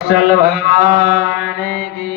चल भगवान की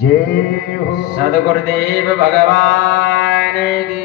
जय हो। सदगुरुदेव भगवान की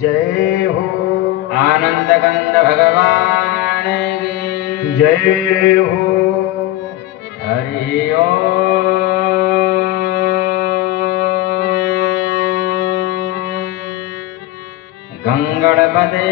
जय हो। आनंद कंद भगवान की जय हो। हरि ओम। गंगणपते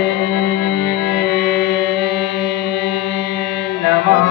नमः।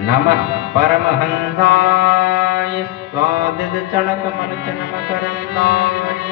नमः परमहंसाय स्वादित चणकमलचनमकरन्दाय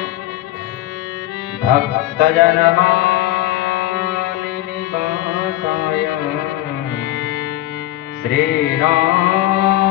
भक्तजनमालिनिवासाय श्रीरामचन्द्राय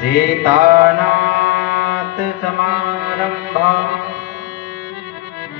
सीतानाथ समारंभा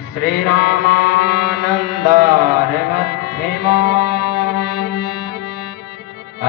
श्रीरामानन्दारमध्यमाम्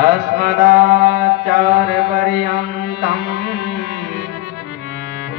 अस्मदाचार्यपर्यन्तम्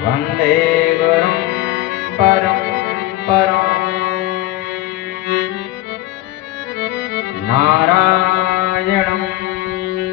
वन्दे गुरुं परम्पराम्। नारायणं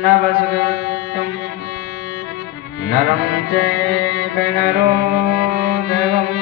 नमस्कृत्यं नरं चैव नरोत्तमम्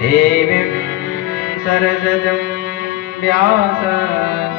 देवीं सरस्वतीं व्यासं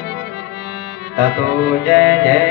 ततो जयमुदीरये।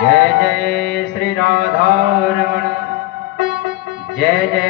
जय जय श्री राधारमण जय जय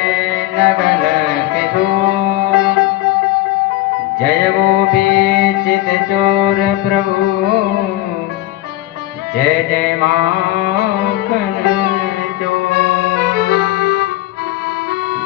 नवल किशोर जय गोपीचित चोर प्रभु जय जय माखन चोर।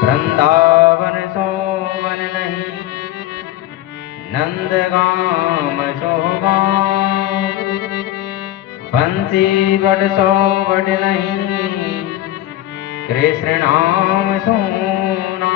वृंदावन सोवन नहीं नंदगाम शोभा बंसी बड़ सो बड़ नहीं कृष्ण नाम सोना।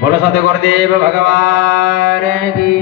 बोलो सतगुरुदेव भगवान की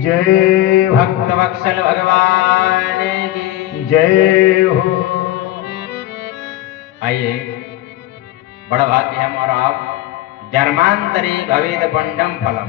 जय हो। भक्त वत्सल भगवान की जय हो। आइए, बड़ा भाग्य हम और आप जन्मांतरी भवेद पंडम फलम।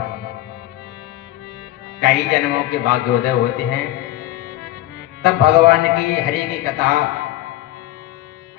कई जन्मों के भाग्योदय होते हैं, तब भगवान की हरि की कथा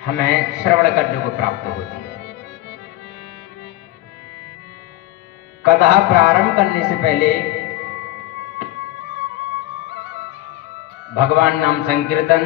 हमें श्रवण करने को प्राप्त होती है। कथा प्रारंभ करने से पहले भगवान नाम संकीर्तन,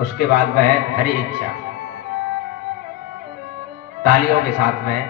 उसके बाद वह हरि इच्छा। तालियों के साथ में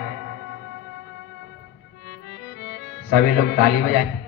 सभी लोग ताली बजाएं।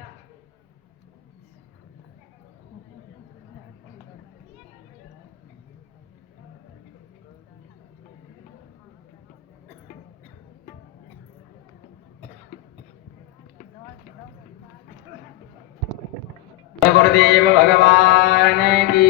गुरुदेव भगवान की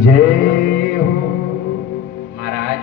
जय हो। महाराज,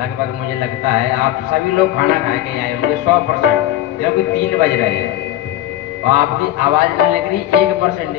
लगभग मुझे लगता है आप सभी लोग खाना खा के आए होंगे 100%, क्योंकि 3 बज रहे हैं और आपकी आवाज में लग रही 1% भी।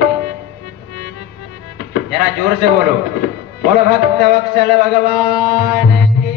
जरा जोर से बोलो, बोलो भक्त वत्सल भगवान की।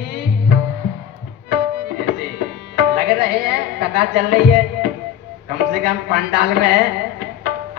ऐसे लग रहे हैं, कथा चल रही है, कम से कम पंडाल में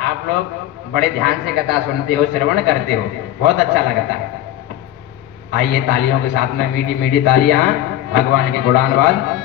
आप लोग बड़े ध्यान से कथा सुनते हो, श्रवण करते हो, बहुत अच्छा लगता है। आइए तालियों के साथ में मीठी मीठी तालियां भगवान के गुणानुवाद।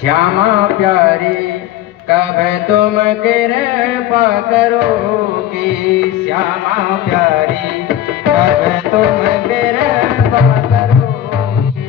श्यामा प्यारी कब तुम कृपा करोगी, श्यामा प्यारी कब तुम कृपा करोगी,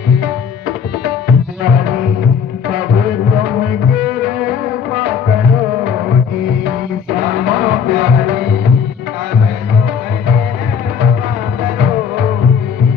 कब तुम कृपा करोगी, श्यामा प्यारी कब तुम कृपा करोगी।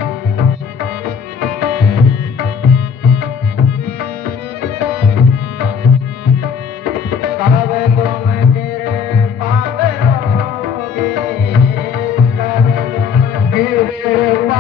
कब तुम कृपा करोगे, कब तुम कृपा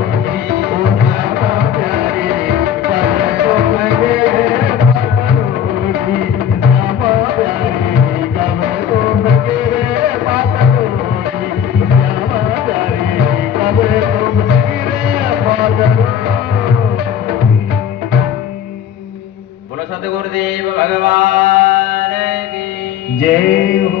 सदगुरुदेव भगवान की जय हो।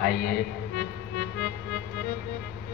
आइए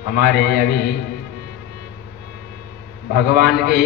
हमारे अभी भगवान की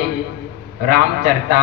रामचरिता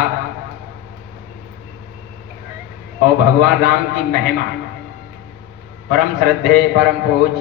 और भगवान राम की महिमा परम श्रद्धे परम पूज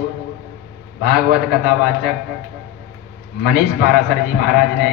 भागवत कथावाचक मनीष पाराशर जी महाराज ने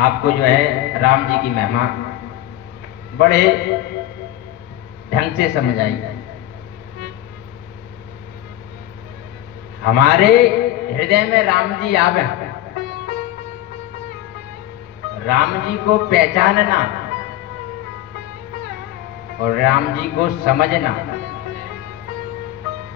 आपको जो है राम जी की महिमा बड़े ढंग से समझाई। हमारे हृदय में राम जी आवे, राम जी को पहचानना और राम जी को समझना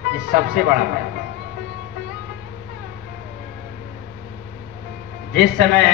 ये सबसे बड़ा फैसला। जिस समय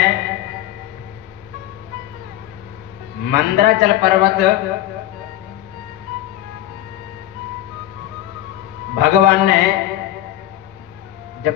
मंदराचल पर्वत भगवान ने जब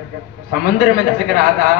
समुद्र में धसक रहा था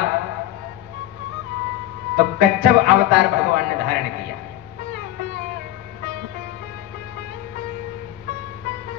तो कच्छप अवतार भगवान ने धारण किया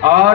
और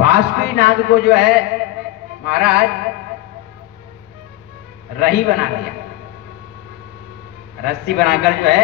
बासुकी नाग को जो है महाराज रही बना दिया, रस्सी बनाकर जो है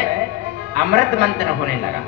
अमृत मंथन होने लगा।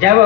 जब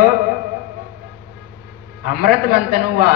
अमृत मंथन हुआ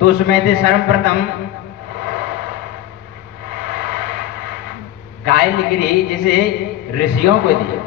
तो उसमें से सर्वप्रथम गाय निकली जिसे ऋषियों को दी,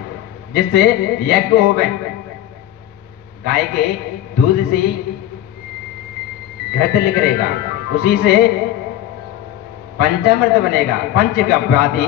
जिससे यज्ञ हो गए। गाय के दूध से घृत निकलेगा, उसी से पंचामृत बनेगा। पंच गव्यादि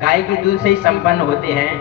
गाय के दूध से ही संपन्न होते हैं।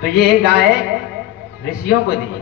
तो ये गाय ऋषियों को दी,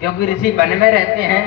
क्योंकि ऋषि वन में रहते हैं,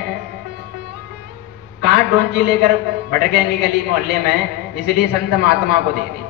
कांट डोंची लेकर भटकेंगे गली मोहल्ले में, इसलिए संत महात्मा को दे दी।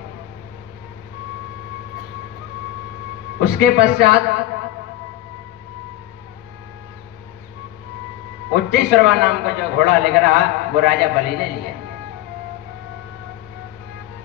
उसके पश्चात उच्चेश्वरवा नाम का जो घोड़ा लेकर रहा वो राजा बलि ने लिया।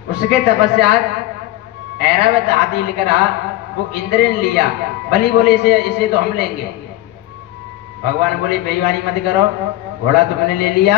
उसके तपस्यात ऐरावत हाथी लेकर रहा वो इंद्र ने लिया। बलि बोले इसे तो हम लेंगे। भगवान बोले बेईमानी मत करो, घोड़ा तुमने ले लिया,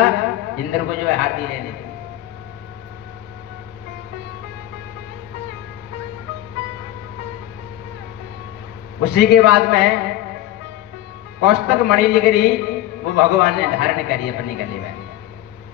इंद्र को जो है हाथी लेने दो। उसी के बाद में कौस्तक मणि लिखरी वो भगवान ने धारण करी अपनी गले में।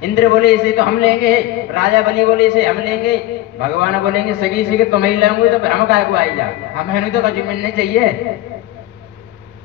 इंद्र बोले इसे तो हम लेंगे, राजा बलि बोले इसे हम लेंगे। भगवान बोलेंगे सगी से तुम ही लेंगे तो हम काय को आई जा, हमें नहीं तो कभी मिलने चाहिए।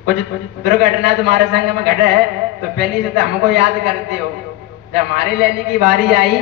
कुछ दुर्घटना तुम्हारे संग में घटे है तो पहले से तो हमको याद करते हो, जब हमारी लेने की बारी आई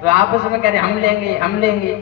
तो आपस में कह रहे हम लेंगे हम लेंगे।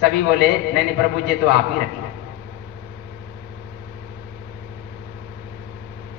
सभी बोले नहीं प्रभु जी तो आप ही रखिए।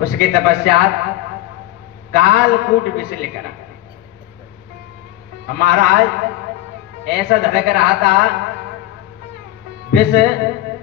उसके तपस्यात कालकूट विष लेकर हमारा ऐसा धड़क रहा था, विष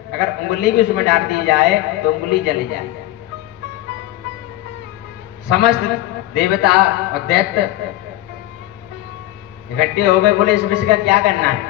अगर उंगली भी उसमें डाल दी जाए तो उंगली जली जाए। समस्त देवता और दैत्य इकट्ठे हो गए, बोले इस विष का क्या करना है।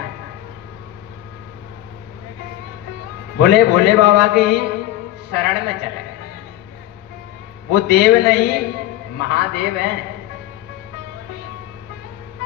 बोले भोले बाबा की शरण में चले। वो देव नहीं महादेव हैं।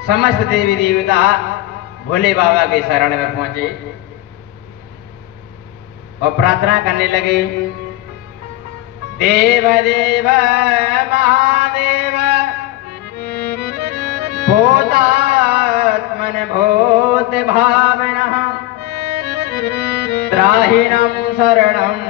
समस्त देवी देवता भोले बाबा के शरण में पहुंचे और प्रार्थना करने लगे, देव देव महादेव भूतात्मन भूत भावनः त्राहिणं शरणं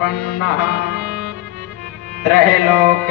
पन्नः त्रैलोक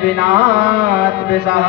विनाथ विसह।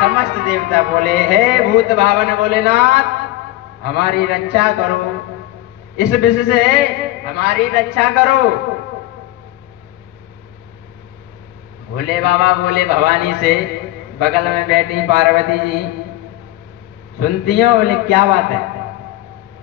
समस्त देवता बोले हे भूत भावन भोलेनाथ हमारी रक्षा करो, इस विष से हमारी रक्षा करो। भोले बाबा बोले भवानी से, बगल में बैठी पार्वती जी सुनती हो, बोले क्या बात है।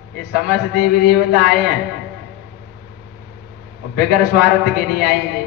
ये समस्त देवी देवता आए हैं और बिगर स्वार्थ के लिए आएंगे।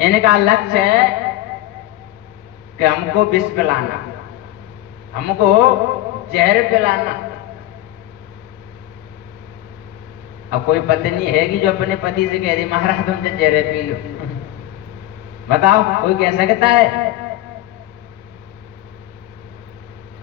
इनका लक्ष्य है कि हमको विष पिलाना, हमको जहर पिलाना। अब कोई पत्नी है कि जो अपने पति से कह दे महाराज तुम जहर पी लो, बताओ कोई कह सकता है?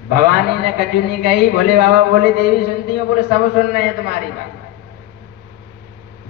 भवानी ने कचुनी कही, भोले बाबा बोले देवी सुनती हो? बोले सब सुन रहे हैं तुम्हारी बात।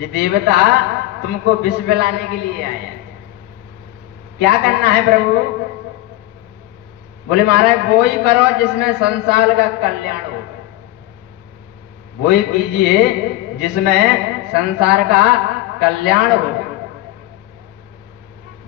ये देवता तुमको विष पिलाने के लिए आए हैं, क्या करना है प्रभु? बोले महाराज वो ही करो जिसमें संसार का कल्याण हो, वो ही कीजिए जिसमें संसार का कल्याण हो।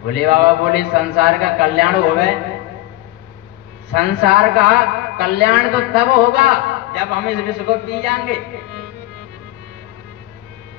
भोले बाबा बोले संसार का कल्याण होवे? संसार का कल्याण तो तब होगा जब हम इस विष को पी जाएंगे।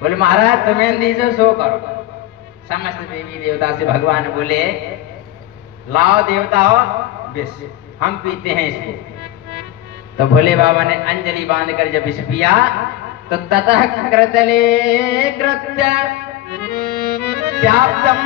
बोले महाराज तुम्हें दीजिए सो करो। समस्त देवी देवता से भगवान बोले लाओ देवता हो विष, हम पीते हैं इसको। तो भोले बाबा ने अंजलि बांधकर जब विष पिया तो ततः कृतले कृत्य व्याप्तम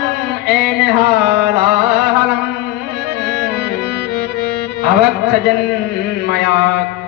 एनहालाहलम अवक्षजन्मया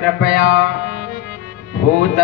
कृपया भूत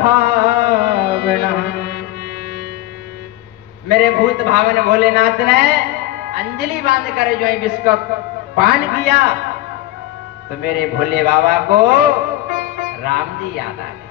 भावना। मेरे भूत भावन भोलेनाथ ने अंजलि बांध कर जो है विष का पान किया तो मेरे भोले बाबा को राम जी याद आ गए।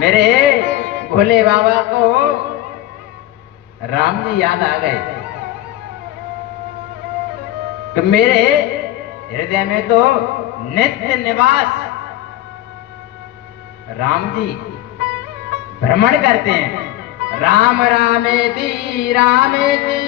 मेरे भोले बाबा को राम जी याद आ गए। तो मेरे हृदय में तो नित्य निवास राम जी भ्रमण करते हैं। राम रामेति रामेति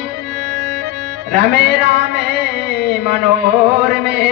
रमे रामे मनोरमे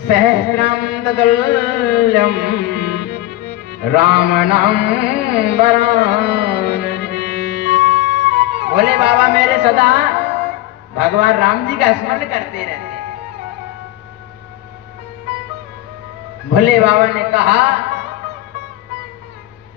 सहस्रम तदुल्यम राम नाम वरानने। भोले बाबा मेरे सदा भगवान राम जी का स्मरण करते रहते हैं। भोले बाबा ने कहा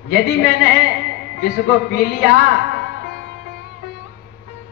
यदि मैंने विष को पी लिया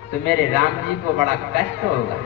तो मेरे राम जी को बड़ा कष्ट होगा,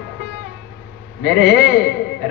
मेरे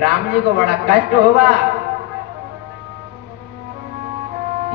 राम जी को बड़ा कष्ट होगा।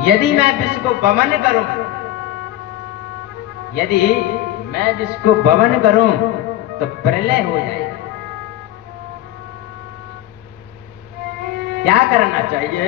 यदि मैं विष को वमन करूं, यदि मैं विष को वमन करूं तो प्रलय हो जाएगा। क्या करना चाहिए?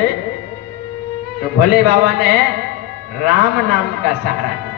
तो भोले बाबा ने राम नाम का सहारा लिया।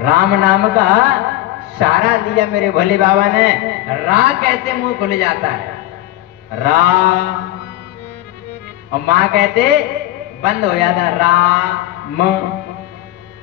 राम नाम का सहारा लिया मेरे भोले बाबा ने। रा कहते मुंह खुल जाता है, रा, और मां कहते बंद हो जाता है, राम।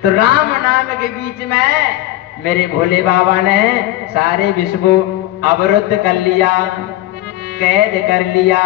तो राम नाम के बीच में मेरे भोले बाबा ने सारे विश्व को अवरुद्ध कर लिया, कैद कर लिया।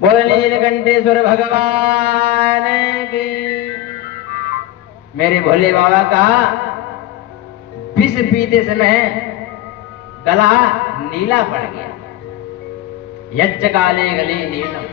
बोल नीलकंठेश्वर भगवान की। मेरे भोले बाबा का विष पीते समय गला नीला पड़ गया। यज्ञ काले गले नीलम,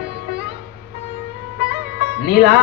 नीला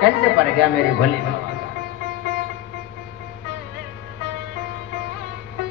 कंठ पड़ गया मेरे भोले बाबा का।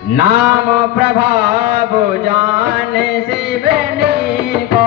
नाम प्रभाव जाने से बनी को,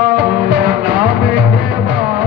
नाम प्रभाव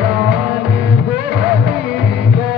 जाने से बनी को,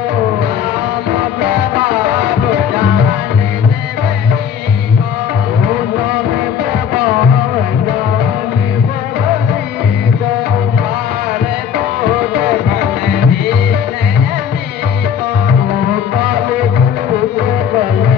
नाम प्रभाव जाने से बनी को, नाम प्रभाव जाने से बनी को, काले कोट बल दीन यमी को, काले कोट बल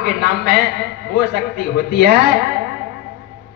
के नाम में वो शक्ति होती है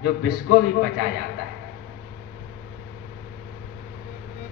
जो विष को भी पचा जाता है।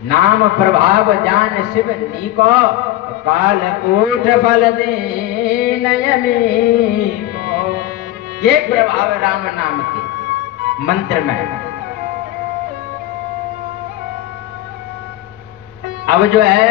नाम प्रभाव जान शिव नीको, काल कोट फल दे नयमी को। ये प्रभाव राम नाम के मंत्र में। अब जो है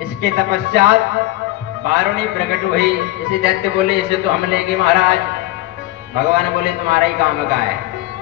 इसके तपश्चात वारुणी प्रकट हुई। इसे दैत्य बोले इसे तो हम लेंगे महाराज। भगवान बोले तुम्हारा ही काम का है,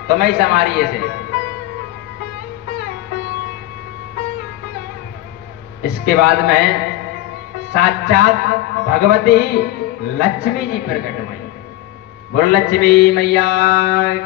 तुम ही संभालिए इसे। इसके बाद में साक्षात भगवती लक्ष्मी जी प्रकट हुई। बोलो लक्ष्मी मैया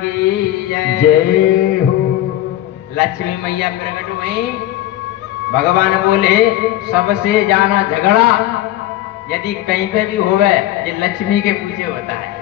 की जय। जय हो। लक्ष्मी मैया प्रकट हुई। भगवान बोले सबसे जाना झगड़ा यदि कहीं पे भी होवे ये लक्ष्मी के पूजे होता है।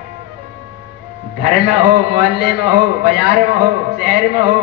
घर में हो, मोहल्ले में हो, बाजार में हो, शहर में हो,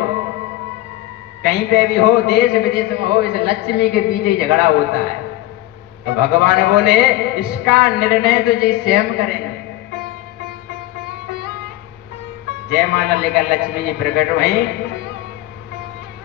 कहीं पे भी हो, देश विदेश में हो, इस लक्ष्मी के पीछे झगड़ा होता है। तो भगवान बोले इसका निर्णय तो जी स्वयं करेंगे। जय माला लेकर लक्ष्मी जी प्रकट हुई।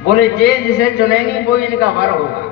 बोले जे जिसे चुनेंगी वो इनका वर होगा।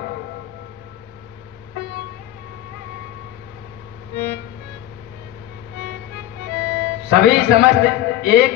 सभी समस्त एक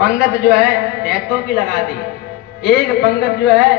पंगत जो है दैत्यों की लगा दी, एक पंगत जो है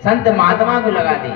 संत महात्मा को लगा दी।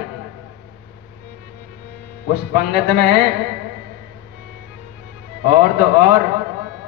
उस पंगत में और तो और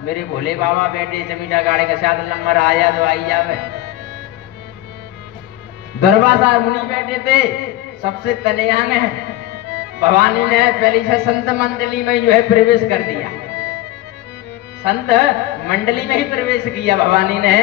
मेरे भोले बाबा बैठे जमीटा गाड़ी के साथ नंबर आया तो आई जावे। दुर्वासा मुनि बैठे थे सबसे तनयांग है। भवानी ने पहले से संत मंडली में जो है प्रवेश कर दिया। संत मंडली में ही प्रवेश किया भवानी ने।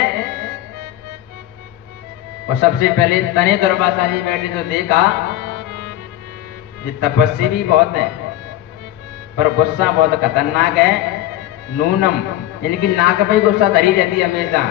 और सबसे पहले तने दुर्वासा जी बैठे तो देखा ये तपस्वी भी बहुत है पर गुस्सा बहुत खतरनाक है। नूनम इनकी नाक पे गुस्सा धरी रहती है हमेशा।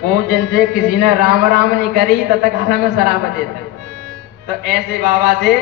कौन जिनसे किसी ने राम राम नहीं करी तब तक हाथ में शराब देते। तो ऐसे बाबा से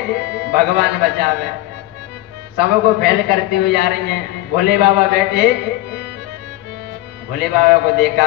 भगवान बचावे। सबको फैल करती हुई जा रही हैं। भोले बाबा बैठे, भोले बाबा को देखा,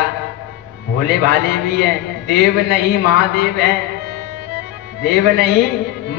भोले भाले भी हैं, देव नहीं महादेव हैं, देव नहीं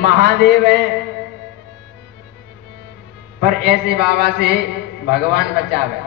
महादेव हैं। पर ऐसे बाबा से भगवान बचावे।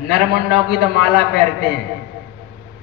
नरमुंडों की तो माला पहनते हैं,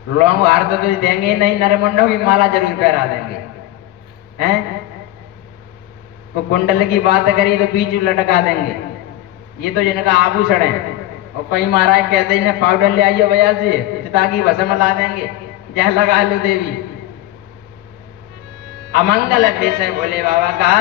लौंग हार तो देंगे नहीं, नरमुंडों की माला जरूर पहरा देंगे हैं। तो कुंडल की बात करी तो बीच लटका देंगे। ये तो जिनका आभूषण है। और कहीं महाराज कहते हैं पाउडर ले आइए भैया से चिता की भस्म ला देंगे, जहाँ लगा लो देवी। अमंगल विषय भोले बाबा का।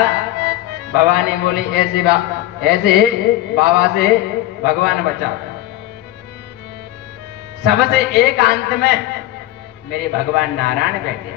भवानी बोली ऐसे बाबा से भगवान बचाओ। सबसे एक अंत में मेरे भगवान नारायण बैठे।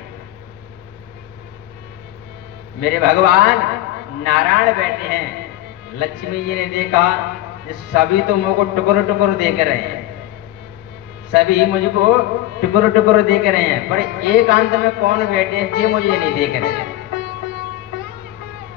मेरे भगवान नारायण बैठे हैं। लक्ष्मी जी ने देखा सभी तो मुझको टुकड़ टुकड़ देख रहे हैं, सभी मुझको टुकड़ टुकड़ देख रहे हैं, पर एकांत में कौन बैठे हैं ये मुझे नहीं देख रहे हैं।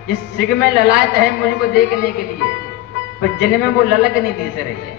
इस सिग में ललायत है मुझको देखने के लिए, पर जिनमें वो ललक नहीं दिख रही है।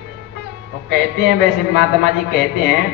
वो कहते हैं, वैसे महात्मा जी कहते हैं,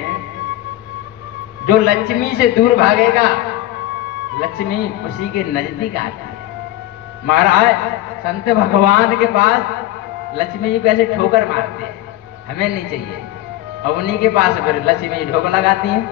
जो लक्ष्मी से दूर भागेगा लक्ष्मी उसी के नजदीक आती है। महाराज संत भगवान के पास लक्ष्मी जी कैसे ठोकर मारते हैं, हमें नहीं चाहिए। और उन्हीं के पास फिर लक्ष्मी जी ठोकर लगाती हैं।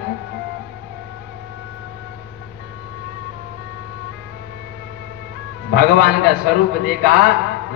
भगवान का स्वरूप देखा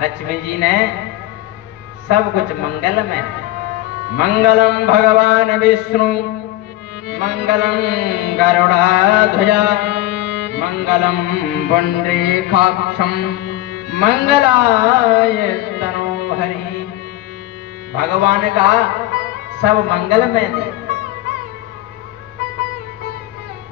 लक्ष्मी जी ने, सब कुछ मंगलमय है। मंगलम भगवान विष्णु मंगलम गरुड़ाध्वजा मंगलम पुंडरीकाक्षम मंगलाय तनोहरि। भगवान का सब मंगलमय थे।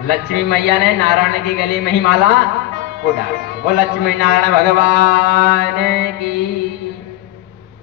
लक्ष्मी मैया ने नारायण की गली में ही माला को डाला। वो लक्ष्मी नारायण भगवान की।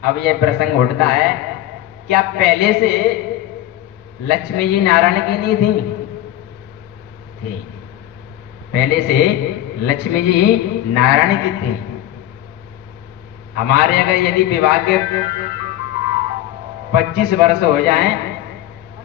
अब ये प्रसंग उठता है, क्या पहले से लक्ष्मी जी नारायण की नहीं थी? पहले से लक्ष्मी जी नारायण की थी। हमारे अगर यदि विवाह के 25 वर्ष हो जाएं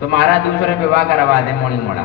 तो हमारा दूसरा विवाह करवा दे मोड़ी मोड़ा।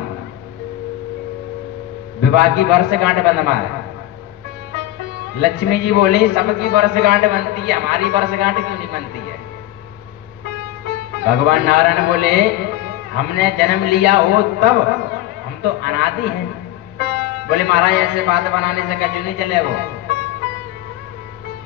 विवाह की वर्षगांठ बंधवाए। लक्ष्मी जी बोली सबकी वर्षगांठ बनती है, हमारी वर्षगांठ क्यों नहीं बनती है? भगवान नारायण बोले हमने जन्म लिया हो तब, हम तो अनादि हैं। बोले महाराज ऐसे बात बनाने से कभी नहीं चले, वो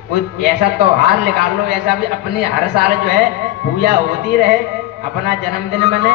कुछ ऐसा त्योहार निकाल लो, ऐसा भी अपनी हर साल जो है पूजा होती रहे, अपना जन्मदिन बने।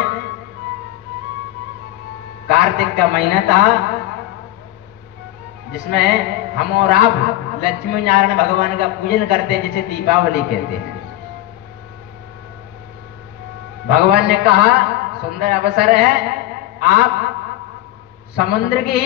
कार्तिक का महीना था जिसमें हम और आप लक्ष्मी नारायण भगवान का पूजन करते हैं, जिसे दीपावली कहते हैं। भगवान ने कहा सुंदर अवसर है, आप समुद्र की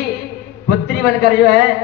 पुत्री बनकर जो है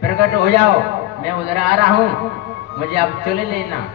प्रकट हो जाओ, मैं उधर आ रहा हूं, मुझे आप चले लेना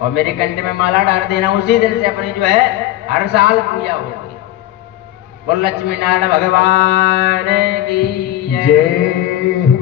और मेरे कंठ में माला डाल देना। उसी दिन से अपनी जो है हर साल पूजा होगी। बोल लक्ष्मी नारायण भगवान की जय हो।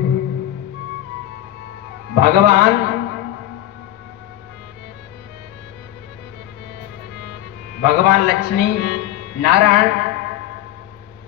भगवान लक्ष्मी नारायण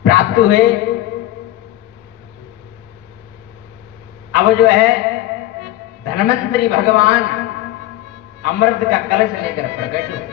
प्राप्त हुए। अब जो है धनवंतरी भगवान अमृत का कलश लेकर प्रकट हुए।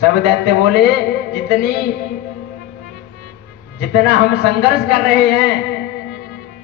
सब दैत्य बोले जितना हम संघर्ष कर रहे हैं,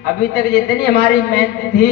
अभी तक जितनी हमारी मेहनत थी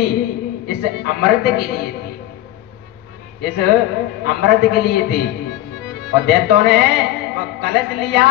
इस अमृत के लिए थी, इस अमृत के लिए थी। और दैत्यों ने वो कलश लिया,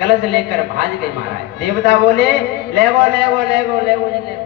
कलश लेकर भाज गए महाराज। देवता बोले ले वो ले वो ले वो ले वो ले।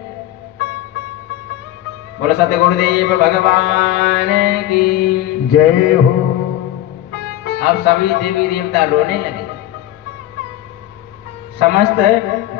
बोलो सत्य गुरुदेव भगवान की जय हो। अब सभी देवी देवता रोने लगे, समस्त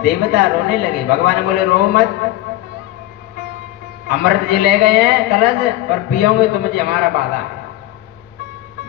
देवता रोने लगे। भगवान बोले रो मत, अमृत जी ले गए हैं कलश, और पियोगे तो मुझे हमारा वादा है।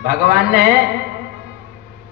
भगवान ने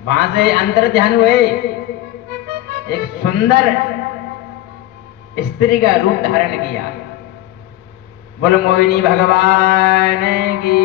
वहां से अंतर ध्यान हुए, एक सुंदर स्त्री का रूप धारण किया। बोलो मोहिनी भगवान की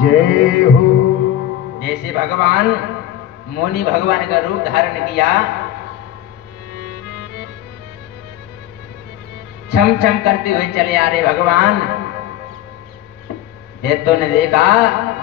जय हो। जैसे भगवान मोहिनी भगवान का रूप धारण किया, छम छम करते हुए चले आ रहे भगवान। दैत्यों ने देखा,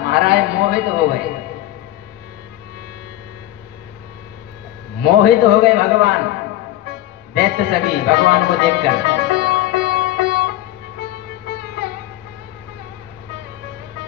महाराज मोहित हो गए, मोहित हो गए भगवान। दैत्य सभी भगवान को देखकर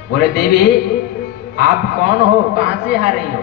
बोले देवी आप कौन हो, कहां से आ रही हो?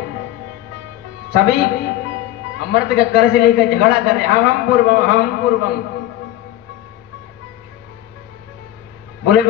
सभी अमृत का कलश लेकर झगड़ा कर रहे, हम पूर्वम हम पूर्वम। बोले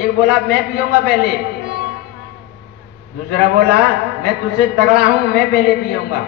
एक बोला मैं पीऊंगा पहले, दूसरा बोला मैं तुझसे तगड़ा हूं, मैं पहले पीऊंगा।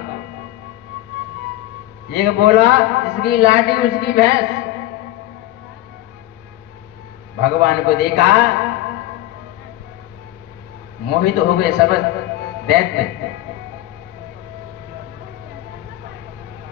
एक बोला जिसकी लाठी उसकी भैंस। भगवान को देखा, मोहित हो गए सब दैत्य।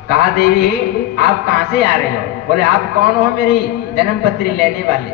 कहा देवी आप कहां से आ रहे हो? बोले आप कौन हो मेरी जन्म पत्री लेने वाले?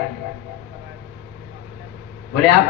बोले आप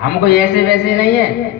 हम कोई ऐसे वैसे नहीं है,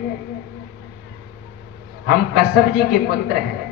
हम कश्यप जी के पुत्र हैं।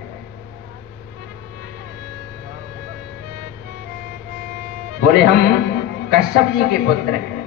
बोले हम कश्यप जी के पुत्र हैं।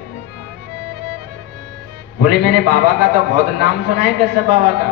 बोले मैंने बाबा का तो बहुत नाम सुना है, कश्यप बाबा का,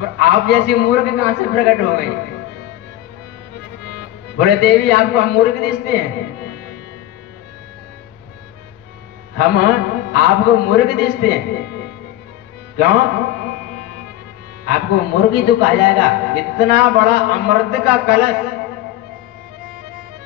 पर आप जैसी मूर्ख कहां से प्रकट हो गई? बोले देवी आपको हम मूर्ख दिखते हैं? हम आपको मूर्ख दिखते हैं? क्यों? आपको मूर्ख ही तो कहा जाएगा। इतना बड़ा अमृत का कलश,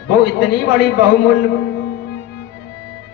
वो इतनी बड़ी बहुमूल्य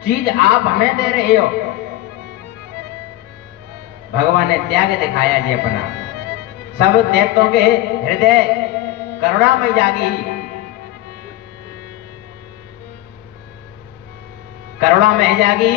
चीज आप हमें दे रहे हो। भगवान ने त्याग दिखाया जी अपना। सब दैत्यों के हृदय करुणामय जागी, करुणामय जागी।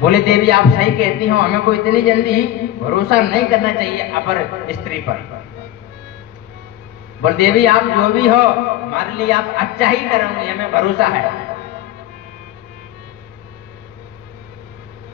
बोले देवी आप सही कहती हो, हमें को इतनी जल्दी भरोसा नहीं करना चाहिए अपर स्त्री पर। बोले देवी आप जो भी हो हमारे लिए आप अच्छा ही करोगे, हमें भरोसा है।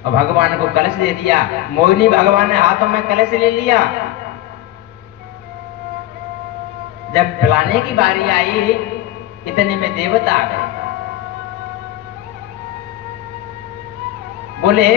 और भगवान को कलश दे दिया। मोहिनी भगवान ने हाथों में कलश ले लिया। जब पिलाने की बारी आई, इतने में देवता आ गए। बोले,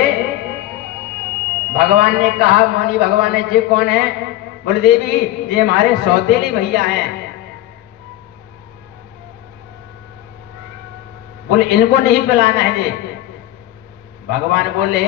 भगवान ने कहा, मोहिनी भगवान ने, ये कौन है? बोले, देवी ये हमारे सौतेले भैया हैं। बोले, इनको नहीं पिलाना है जी। भगवान बोले,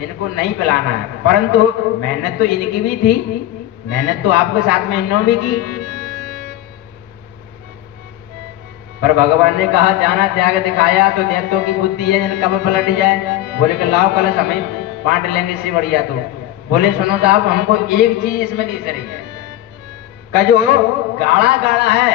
इनको नहीं पिलाना है, परंतु मेहनत तो इनकी भी थी, मेहनत तो आपके साथ में इन्होंने भी की। पर भगवान ने कहा, जाना त्याग दिखाया तो दैत्यों की बुद्धि है, जिन कब पलट जाए। बोले कि लाओ कलश, हमें बांट लेंगे, इससे बढ़िया। तो बोले, सुनो साहब, हमको एक चीज इसमें दिख रही है, का जो गाढ़ा गाढ़ा है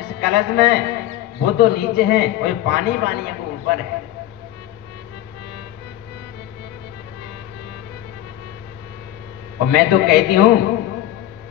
इस कलश में, वो तो नीचे है, और पानी पानी है वो ऊपर है। और मैं तो कहती हूं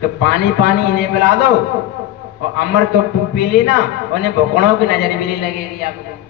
कि पानी पानी इन्हें पिला दो और अमृत तो पी लेना, उन्हें भुखड़ों की नजर भी नहीं लगेगी आपको।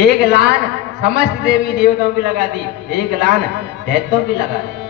एक लान समस्त देवी देवताओं की लगा दी, एक लान दैत्यों की लगा दी।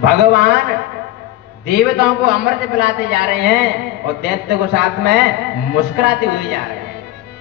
भगवान देवताओं को अमृत पिलाते जा रहे हैं और दैत्य को साथ में मुस्कुराते हुए जा रहे हैं।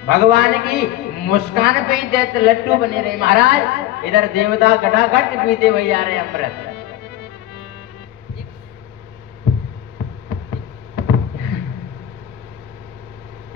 भगवान की मुस्कान पे ही दैत्य लट्टू बने रहे महाराज। इधर देवता घटाघट पीते हुए जा रहे हैं अमृत।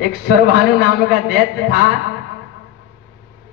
एक सुरभानु नाम का दैत्य था,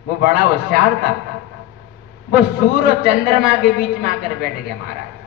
वो बड़ा होशियार था। वो सूर्य और चंद्रमा के बीच में आकर बैठ गया महाराज।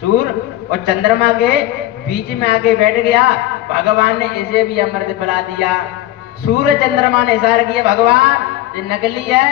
सूर्य और चंद्रमा के बीच में आके बैठ गया। भगवान ने इसे भी अमृत पिला दिया। सूर्य चंद्रमा ने इशारा किया, भगवान ये नकली है,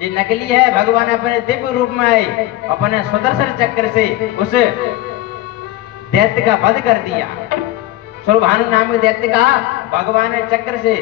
ये नकली है। भगवान अपने दिव्य रूप में आए, अपने सुदर्शन चक्र से उस दैत्य का वध कर दिया। सुरभानु नाम के दैत्य का भगवान ने चक्र से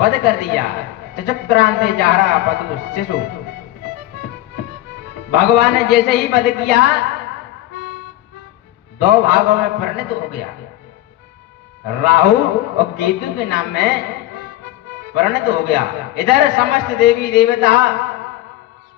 वध कर दिया। चचक्रांते जारा पतु शिशु। भगवान ने जैसे ही वध किया, दो भागों में परिणत हो गया। राहु और केतु के नाम में परिणत हो गया। इधर समस्त देवी देवता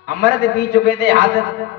अमृत पी चुके थे, हाथ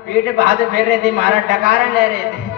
पेट पे हाथ फेर रहे थे, महाराज डकारा ले रहे थे।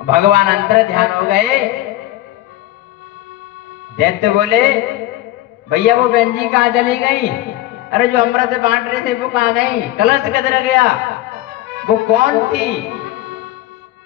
भगवान अंतर ध्यान हो गए। दैत्य बोले, भैया वो बहन जी कहाँ चली गई? अरे जो अमृत बांट रहे थे वो कहाँ गई? कलश किधर गया? वो कौन थी?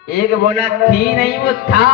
एक बोला, थी नहीं, वो था।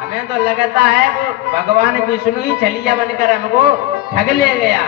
हमें तो लगता है वो भगवान विष्णु ही छलिया बनकर हमको ठग ले गया।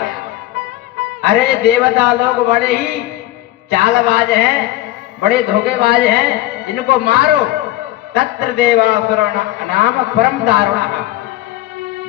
अरे देवता लोग बड़े ही चालबाज हैं, बड़े धोखेबाज हैं, इनको मारो। तत्र देवासुर नाम परम दारुणः।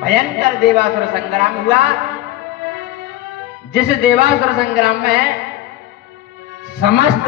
भयंकर देवासुर संग्राम हुआ। जिस देवासुर संग्राम में समस्त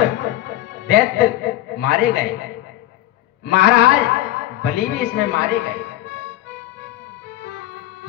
दैत्य मारे गए, महाराज बलि भी इसमें मारे गए।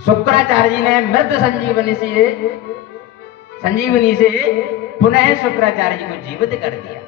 शुक्राचार्य जी ने मृत संजीवनी से पुनः शुक्राचार्य जी को जीवित कर दिया।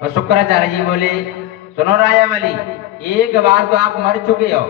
और शुक्राचार्य जी बोले, सुनो राजा बलि, एक बार तो आप मर चुके हो,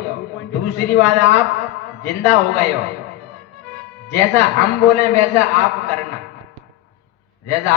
दूसरी बार आप जिंदा हो गए हो। जैसा हम बोले वैसा आप करना, जैसा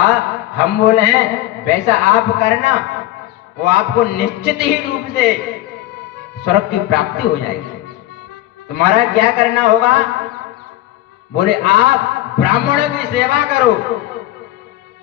हम बोले हैं वैसा आप करना, वो आपको निश्चित ही रूप से स्वर्ग की प्राप्ति हो जाएगी। तुम्हारा क्या करना होगा? बोले, आप ब्राह्मणों की सेवा करो,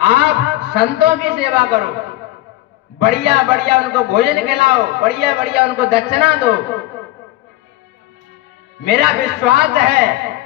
आप संतों की सेवा करो, बढ़िया बढ़िया उनको भोजन खिलाओ, बढ़िया बढ़िया उनको दक्षिणा दो। मेरा विश्वास है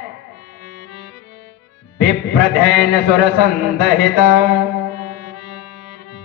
विप्रधैन सुर संदहित।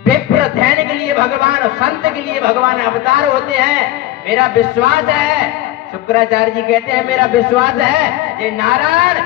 विप्रधैन के लिए भगवान और संत के लिए भगवान अवतार होते हैं। मेरा विश्वास है, शुक्राचार्य जी कहते हैं, मेरा विश्वास है ये नारायण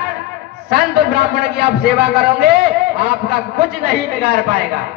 संत ब्राह्मण की आप सेवा करोगे, आपका कुछ नहीं बिगाड़ पाएगा।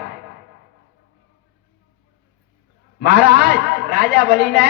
महाराज राजा बलि ने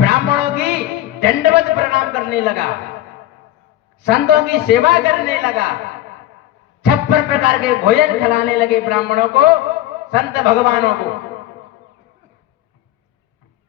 ब्राह्मणों की दंडवत प्रणाम करने लगा, संतों की सेवा करने लगा, 56 प्रकार के भोजन खिलाने लगे ब्राह्मणों को, संत भगवानों को।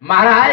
महाराज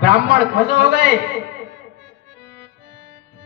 ब्राह्मण खुश हो गए।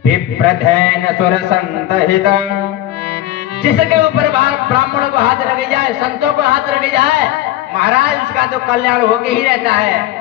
विप्रधैन सुर संत हित, जिसके ऊपर ब्राह्मणों को हाथ रख जाए, संतों को हाथ रख जाए, महाराज उसका तो कल्याण होके ही रहता है।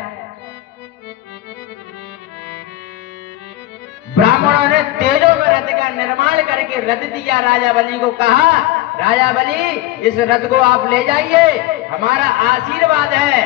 ब्राह्मणों ने तेजों में रथ का निर्माण करके रथ दिया। राजा बलि को कहा, राजा बलि इस रथ को आप ले जाइए, हमारा आशीर्वाद है,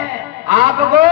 आपको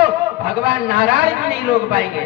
भगवान नारायण भी नहीं रोक पाएंगे।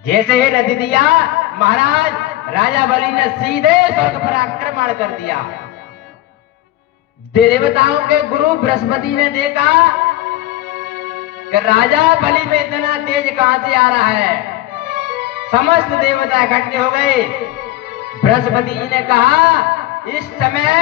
जैसे ही रथ दिया, महाराज राजा बलि ने सीधे स्वर्ग पर आक्रमण कर दिया। देवताओं के गुरु बृहस्पति ने देखा कि राजा बलि में इतना तेज कहां से आ रहा है। समस्त देवता इकट्ठे हो गए। बृहस्पति जी ने कहा, इस समय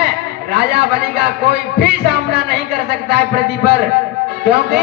राजा बलि का कोई भी सामना नहीं कर सकता है पृथ्वी पर, क्योंकि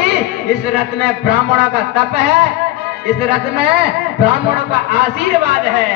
इस रथ में ब्राह्मणों का तप है, इस रथ में ब्राह्मणों का आशीर्वाद है।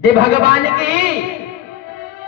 ये भगवान की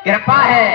कृपा है,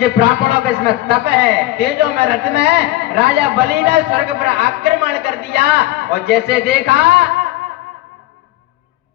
ये ब्राह्मणों का इसमें तप है। तेजों में रथ में राजा बलि ने स्वर्ग पर आक्रमण कर दिया। और जैसे देखा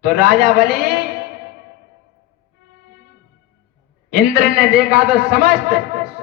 तो राजा बलि, इंद्र ने देखा तो समस्त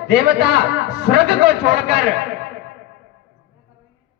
देवता स्वर्ग को छोड़कर,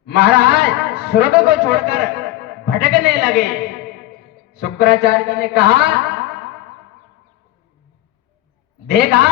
महाराज स्वर्ग को छोड़कर भटकने लगे। शुक्राचार्य जी ने कहा, देखा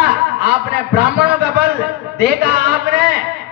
आपने ब्राह्मणों का बल, देखा आपने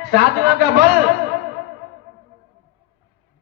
साधुओं का बल।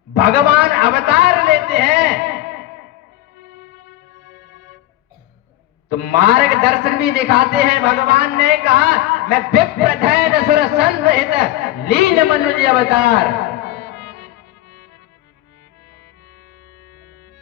भगवान अवतार लेते हैं तो मार्गदर्शन भी दिखाते हैं। भगवान ने कहा, मैं विप्रधैन सुर संत हित लीन मनुज अवतार।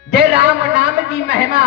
जय राम नाम की महिमा,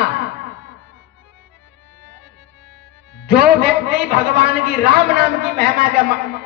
जो व्यक्ति भगवान की राम नाम की महिमा का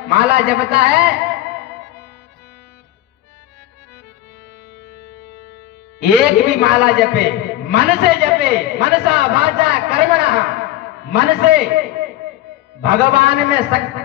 माला जपता है, एक भी माला जपे, मन से जपे, मनसा वाचा कर्मणा, मन से भगवान में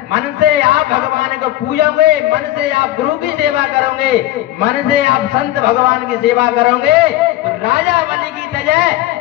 मन से आप भगवान को पूजोगे, मन से आप गुरु की सेवा करोगे, मन से आप संत भगवान की सेवा करोगे, तो राजा बलि की तरह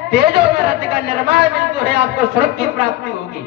तेजों में रथ का निर्माण मिलते है, आपको स्वर्ग की प्राप्ति होगी।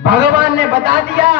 भगवान ने बता दिया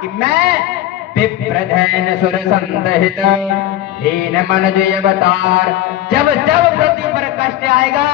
कि मैं विप्रधैन सुर संत हित लीन मनुज अवतार। जब जब पृथ्वी पर कष्ट आएगा,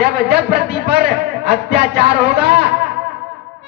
जब जब पृथ्वी पर अत्याचार होगा,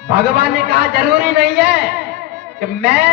भगवान ने कहा जरूरी नहीं है कि मैं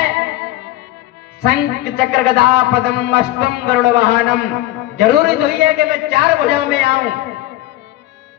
शंख चक्र गदा पद्म अष्टम गरुड़ वाहनम, जरूरी तो ही है कि मैं 4 भुजाओं में आऊं।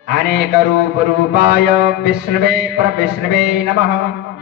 अनेक रूप रूपाय विष्णुवे प्रविष्णुवे नमः।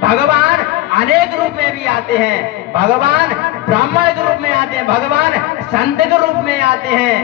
भगवान अनेक रूप में भी आते हैं, भगवान ब्राह्मण के रूप में आते हैं, भगवान संत के रूप में आते हैं,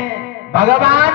भगवान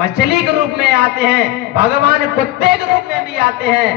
मछली के रूप में आते हैं, भगवान कुत्ते के रूप में भी आते हैं।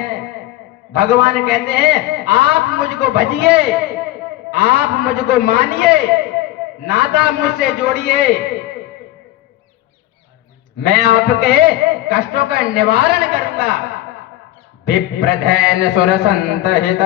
भगवान कहते हैं, आप मुझको भजिए, आप मुझको मानिए, नाता मुझसे जोड़िए, मैं आपके कष्टों का निवारण करूंगा। विप्रधैन सुर संत हित,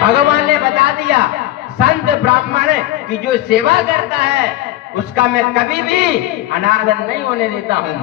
भगवान ने बता दिया, संत ब्राह्मण की जो सेवा करता है उसका मैं कभी भी अनादर नहीं होने देता हूं,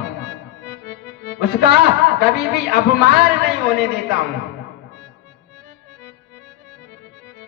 उसका कभी भी अपमान नहीं होने देता हूं।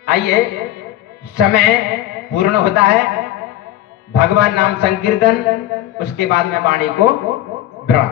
आइए, समय पूर्ण होता है, भगवान नाम संकीर्तन, उसके बाद में वाणी को विराम।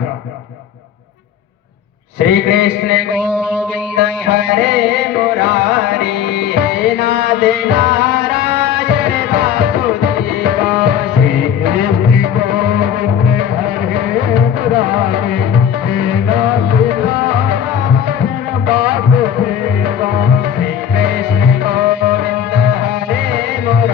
श्री कृष्ण गोविंद हरे मुरारी, हे नाथ नारायण वासुदेवा। श्री कृष्ण गोविंद हरे मुरारी, हे नाथ नारायण वासुदेवा।